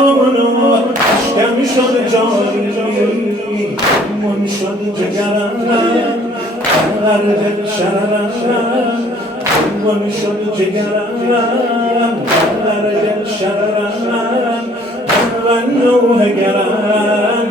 گلونا اشکم شد جاری من شد جگرم غرق شررم من شد جگرم غرق شررم من نوه گرم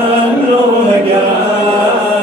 من نوه گرم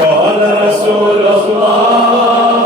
قال رسول الله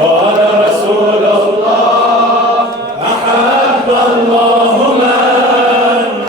قال رسول الله أحب الله من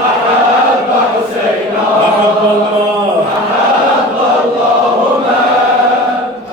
أحب حسينا أحب الله من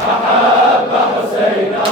أحب حسينا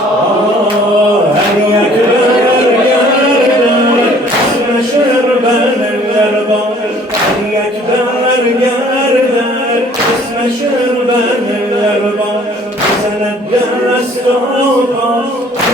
هيا كبر قرد اسم شربان الغربان هيا كبر قرد اسم شربان الغربان زند دست آقا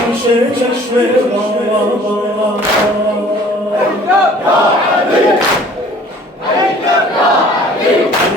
میشه چشم بابا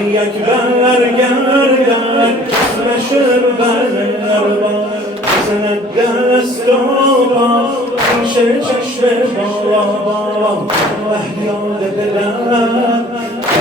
یک برگردن اسم شربن الاربان بزند دست آقا میشه چشم بابا الله یاد بدن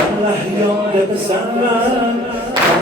الله یاد بسن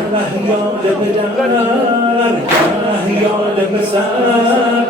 الله یاد بدن الله یاد بسن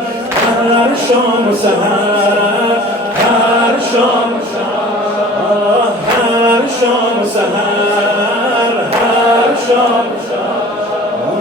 هر شام و سحر هر شام و سحر هر شام و سحر هر شام و سحر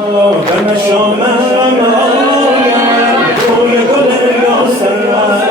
دم شامم آید روی گل یاسمن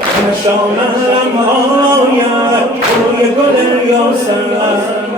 دم شامم آید روی گل یاسمن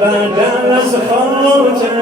بعد از خاطر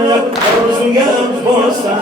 آرزوی عباسم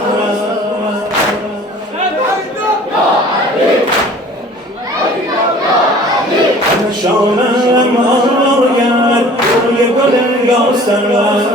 شامم آید روی گل یاسمن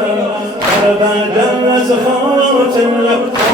بعد از خاطر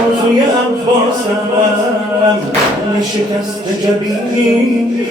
آرزوی عباسم شکست جبین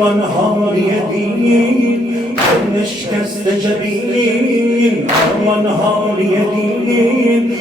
آنها بیدین شکست جبین آنها بیدین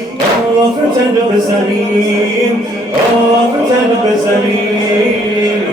آفتن بزمین آفتن بزمین